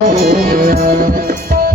हो गया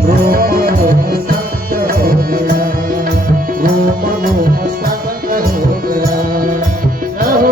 रोम रोम संत हो गया रोम रोम संत हो गया हो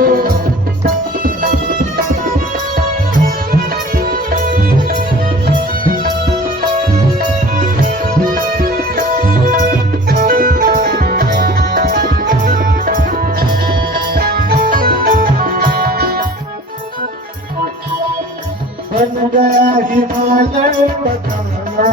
बन गया हिमालय पठाना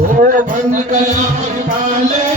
ओ बन गया हिमालय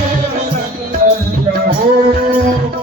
हो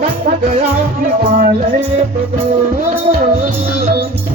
बन गया हिमालय पठाना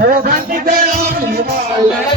ओ बन गया हिमालय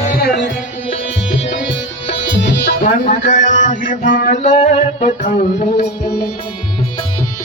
बन गया हिमालय पठाना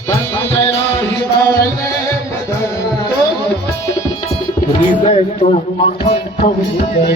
बन गया हिमालय पठाना हृदय तो महंत हो गए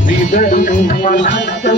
हृदय तो महंत हो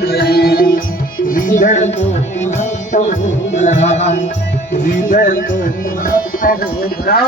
गए हृदय तो महंत हो गया हृदय तो महंत हो गया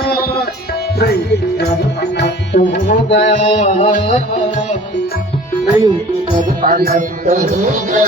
प्रेम जब अनंत हो गया प्रेम जब अनंत हो गया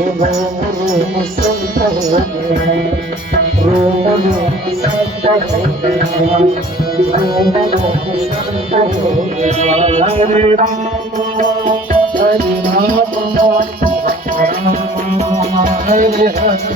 रोम रोम संत हो गया रोम रोम संत हो गया रोम रोम संत हो गया हरे राम हरे राम हरे हरे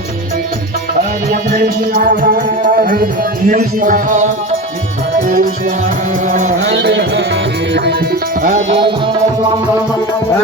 कृष्ण हरे कृष्ण कृष्ण हरे हरे हरे राम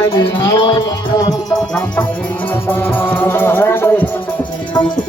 हरे राम हरे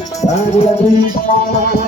कृष्ण हरे हरे राम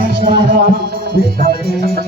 हरे राम हरे कृष्ण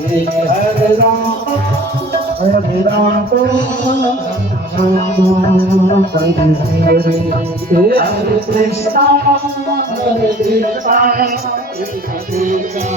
हरे कृष्ण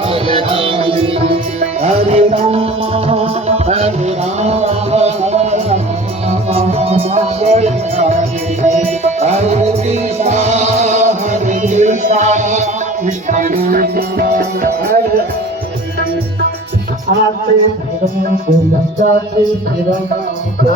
हरे हरे राम हरे राम हरे कृष्ण हरे आते मेरा जाते मेरा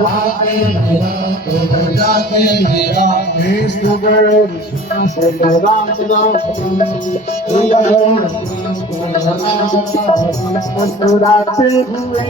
आते मेरा जाते मेरा कृष्ण कृष्ण से राम मुस्कुराते हुए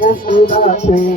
मुस्कुराते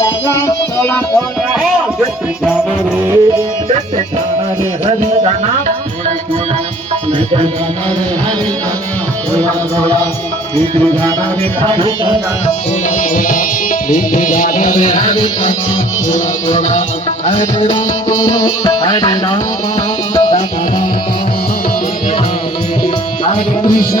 Hare Krishna,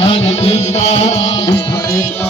Hare Krishna, Krishna Krishna,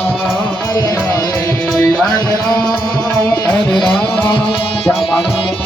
Hare Hare, Hare Ram, Hare Ram, Rama Rama,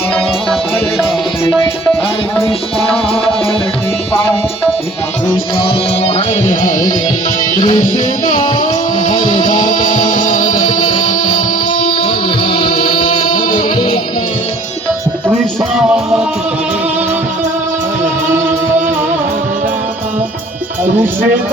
Hare Hare, Hare Krishna, Hare Krishna, Krishna Krishna, Hare Hare, Krishna, Hare Rama, Krishna, Krishna,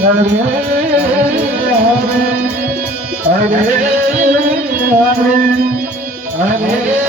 Hare Hare, Hare Hare, Hare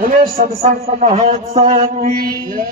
बोले सत्संग महोत्सव की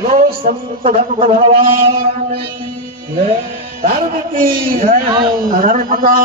रो संत धर्म भगवान की धर्म की धर्म का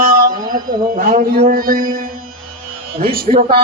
रावड़ियों में विश्व का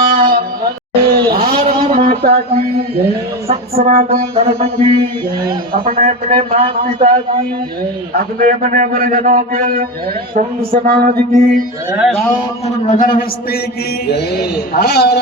भारत माता की सनातन धर्म की अपने अपने माता पिता की अपने अपने गुरुजनों के संत समाज की गांव नगर बस्ती की हर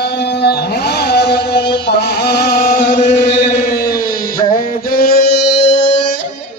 हर जय जय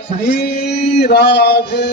श्री રાધે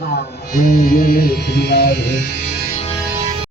હા રાધે